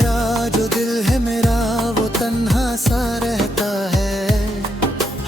तेरा जो दिल है मेरा वो तन्हा सा रहता है।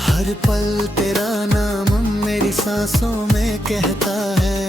हर पल तेरा नाम मेरी सांसों में कहता है।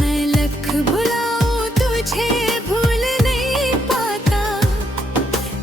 मैं लख भुलाऊं तुझे भूल नहीं पाता,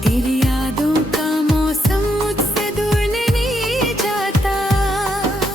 तेरी यादों का मौसम मुझसे दूर नहीं जाता।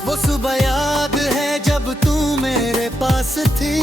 वो सुबह याद है जब तू मेरे पास थी,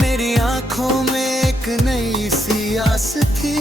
मेरी आंखों में एक नई सी आस थी।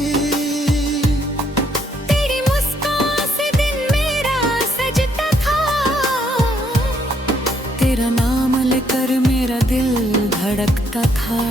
तेरी मुस्कान से दिन मेरा सजता था, तेरा नाम लेकर मेरा दिल धड़कता था।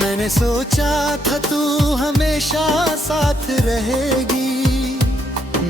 मैंने सोचा था तू हमेशा साथ रहेगी,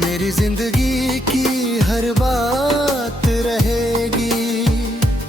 मेरी जिंदगी की हर बात रहेगी।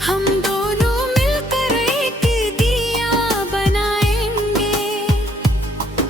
हम दोनों मिलकर एक दिया बनाएंगे,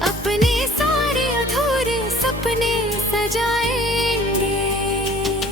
अपने सारे अधूरे सपने सजाएंगे।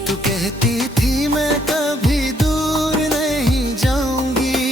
तू कहती थी मैं कभी दूर नहीं जाऊंगी,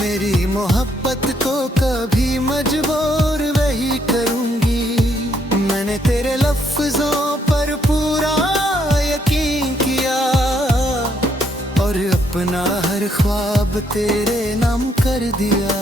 मेरी मोहब्बत को कभी मजबूर वही करूंगी। मैंने तेरे लफ्जों पर पूरा यकीन किया, और अपना हर ख्वाब तेरे नाम कर दिया।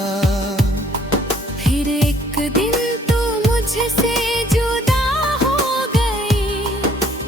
फिर एक दिन तू मुझसे जुदा हो गई,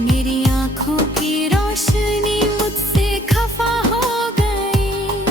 मेरी आंखों की रोशनी मुझसे खफा हो गई।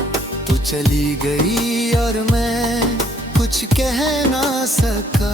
तू चली गई और मैं कुछ कह ना सका,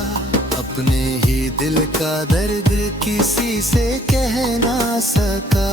अपने ही दिल का दर्द किसी से कह ना सका।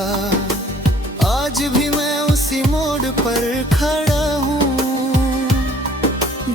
आज भी मैं उसी मोड़ पर खड़ा हूँ,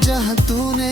जहाँ तूने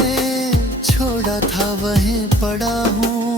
छोड़ा था वहीं पड़ा हूँ।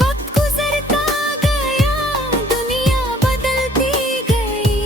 वक्त गुजरता गया, दुनिया बदलती गई,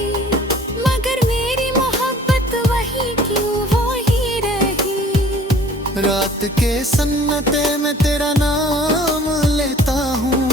मगर मेरी मोहब्बत वही क्यों हो ही रही। रात के सन्नाटे में तेरा नाम लेता हूँ,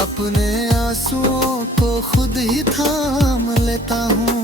अपने आंसुओं को खुद ही थाम लेता हूँ।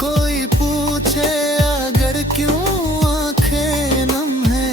कोई पूछे अगर क्यों आंखें नम है,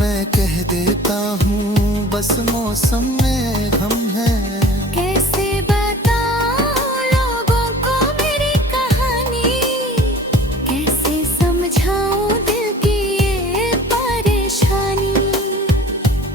मैं कह देता हूँ बस मौसम में गम है। कैसे बताऊं लोगों को मेरी कहानी, कैसे समझाऊं दिल की ये परेशानी।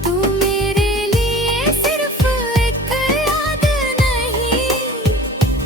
तू मेरे लिए सिर्फ एक याद नहीं,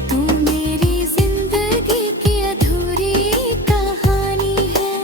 तू मेरी जिंदगी की अधूरी कहानी है।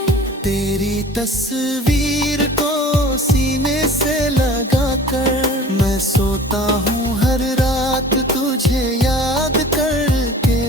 तेरी तस्वीर को सीने से लगाकर मैं सोता हूँ हर रात तुझे याद करके।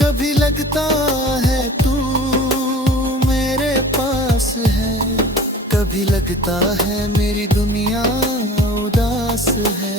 कभी लगता है तू मेरे पास है, कभी लगता है मेरी दुनिया उदास है।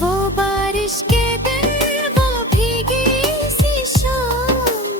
वो बारिश के दिन, वो भीगी सी शाम,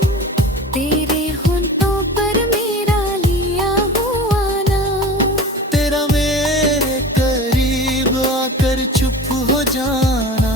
तेरे होंठों पर मेरा लिया हुआ नाम। तेरा मेरे करीब आकर चुप हो जाना,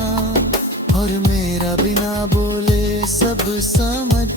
और मेरा बिना बोले सब समझ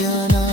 जाना।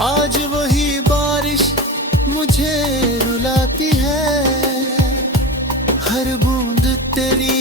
आज वही बारिश मुझे रुलाती है, हर बूंद तेरी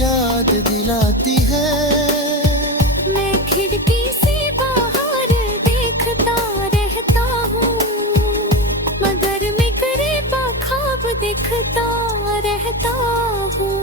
याद दिलाती है। मैं खिड़की से बाहर देखता रहता हूँ, मगर मैं करीबा ख्वाब देखता रहता हूँ।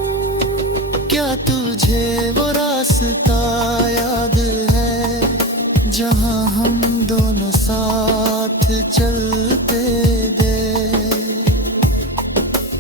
क्या तुझे वो रास्ता याद है, जहाँ हम दोनों साथ चलते थे।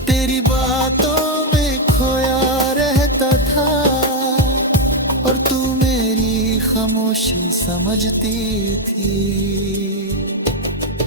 तेरी बातों में खोया रहता था, और तू मेरी खामोशी समझती थी।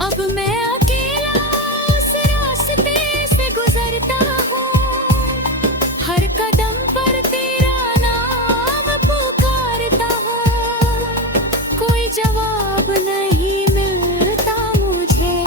अब मैं अकेला उस रास्ते से गुजरता हूँ, हर कदम पर तेरा नाम पुकारता हूँ। कोई जवाब नहीं मिलता मुझे,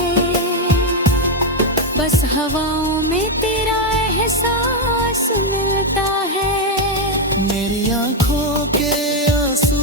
बस हवाओं में तेरा एहसास मिलता है। मेरी आंखों के आंसू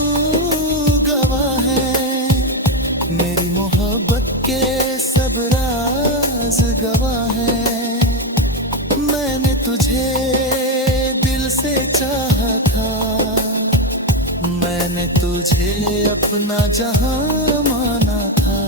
अपना जहां माना था।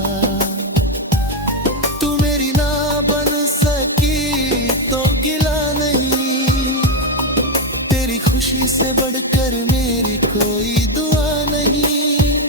तू मेरी ना बन सकी तो गिला नहीं, तेरी खुशी से बढ़कर मेरी कोई दुआ नहीं।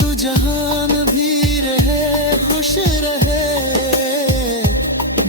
तू जहान भी रहे खुश रहे,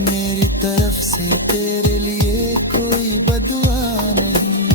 मेरी तरफ से तेरे लिए कोई बदुआ नहीं।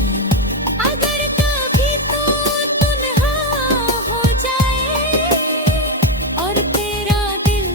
अगर कभी तू तन्हा हो जाए और तेरा दिल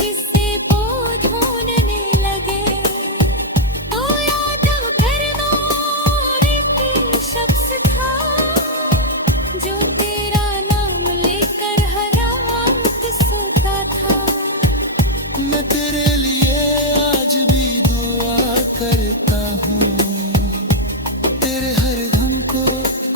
किसी को ढूंढने लगे, तो याद करना एक शख्स था जो तेरा नाम लेकर हर रात सोता था। मैं तेरे लिए आज भी दुआ करता हूँ, तेरे हर गम को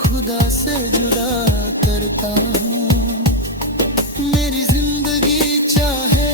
खुदा से जुदा करता हूँ। मेरी जिंदगी चाहे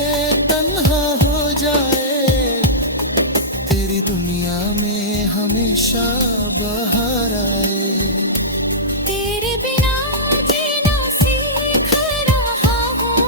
तन्हा हो जाए, तेरी दुनिया में हमेशा बहार आए। तेरे बिना जीना सीख रहा हूँ,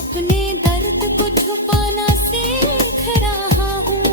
अपने दर्द को छुपाना सीख रहा हूँ।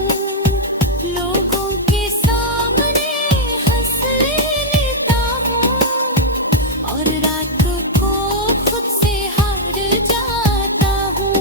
लोगों के सामने हंस लेता हूँ और रात को खुद से हार जाता हूँ।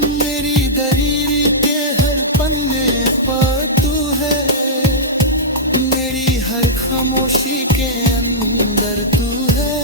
मेरी दरीरी के हर पन्ने पर तू है, मेरी हर खामोशी के अंदर तू है।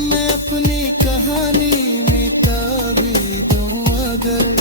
मैं अपनी कहानी मिटा भी दूं अगर,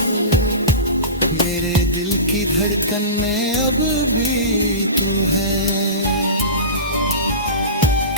मेरे दिल की धड़कन में अब भी तू है।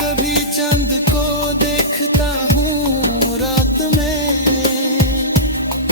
कभी चांद को देखता हूँ रात में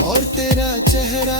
और तेरा चेहरा